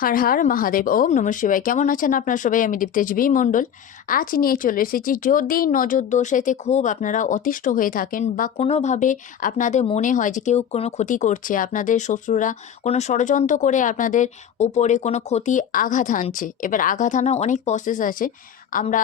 হর হর মহাদেব, ওম নমঃ শিবায়। কেমন আছেন আপনারা সবাই? আমি দীপ্তেজবি মণ্ডল আজ নিয়ে চলে এসেছি। যদি নজর দোষেতে খুব আপনারা অতিষ্ঠ হয়ে থাকেন বা কোনোভাবে আপনাদের মনে হয় যে কেউ কোনো ক্ষতি করছে, আপনাদের শত্রুরা কোনো ষড়যন্ত্র করে আপনাদের উপরে কোনো ক্ষতি আঘাত হানছে। এবার আঘাত হানার অনেক প্রসেস আছে। আমরা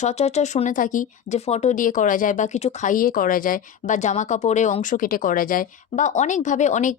সচরাচর শুনে থাকি যে ফটো দিয়ে করা যায়, বা কিছু খাইয়ে করা যায়, বা জামা কাপড়ে অংশ কেটে করা যায়, বা অনেকভাবে অনেক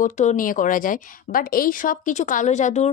গোত্র নিয়ে করা যায়। বাট এই সব কিছু কালো জাদুর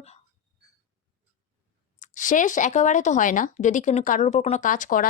শেষ একেবারে তো হয় না। যদি কোনো কারোর উপর কোনো কাজ করা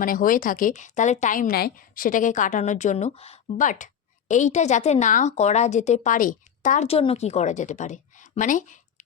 মানে হয়ে থাকে, তাহলে টাইম নেয় সেটাকে কাটানোর জন্য। বাট এইটা যাতে না করা যেতে পারে, তার জন্য কি করা যেতে পারে, মানে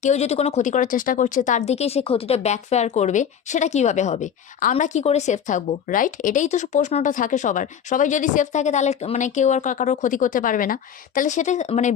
কেউ যদি কোনো ক্ষতি করার চেষ্টা করছে, তার দিকেই সে ক্ষতিটা ব্যাকফায়ার করবে, সেটা কিভাবে হবে? আমরা কি করে সেফ থাকবো, রাইট? এটাই তো প্রশ্নটা থাকে সবার। সবাই যদি সেফ থাকে, তাহলে মানে কেউ আর কারোর ক্ষতি করতে পারবে না। তাহলে সেটা মানে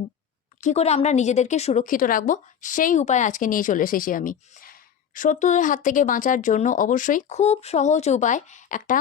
কি করে আমরা নিজেদেরকে সুরক্ষিত রাখবো, সেই উপায় আজকে নিয়ে চলে এসেছি আমি। শত্রুদের হাত থেকে বাঁচার জন্য অবশ্যই খুব সহজ উপায় একটা,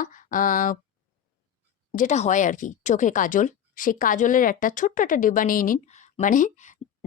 যেটা হয় আর কি, চোখে কাজল। সেই কাজলের একটা ছোট্ট একটা ডিব্বা নিয়ে নিন, মানে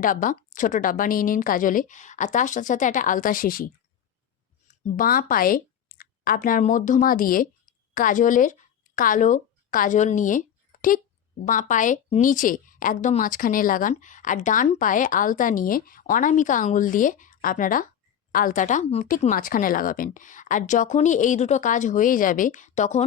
ডাব্বা, ছোট ডাব্বা নিয়ে নিন কাজলে। আর তার সাথে সাথে একটা আলতা শিশি। বাঁ পায়ে আপনার মধ্যমা দিয়ে কাজলের কালো কাজল নিয়ে ঠিক বাঁ পায়ে নিচে একদম মাঝখানে লাগান। আর ডান পায়ে আলতা নিয়ে অনামিকা আঙুল দিয়ে আপনারা আলতাটা ঠিক মাঝখানে লাগাবেন। আর যখনই এই দুটো কাজ হয়ে যাবে, তখন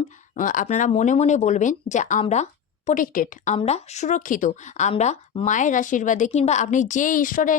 আপনারা মনে মনে বলবেন যে আমরা প্রোটেক্টেড, আমরা সুরক্ষিত, আমরা মায়ের আশীর্বাদে, কিংবা আপনি যে ঈশ্বরে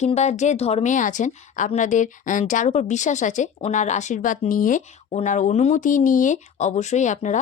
কিংবা যে ধর্মে আছেন, আপনাদের যার উপর বিশ্বাস আছে, ওনার আশীর্বাদ নিয়ে, ওনার অনুমতি নিয়ে অবশ্যই আপনারা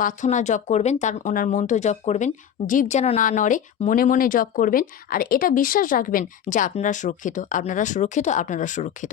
প্রার্থনা জপ করবেন, তার ওনার মন্ত্র জপ করবেন। জীব যেন না নড়ে, মনে মনে জপ করবেন। আর এটা বিশ্বাস রাখবেন যে আপনারা সুরক্ষিত, আপনারা সুরক্ষিত, আপনারা সুরক্ষিত।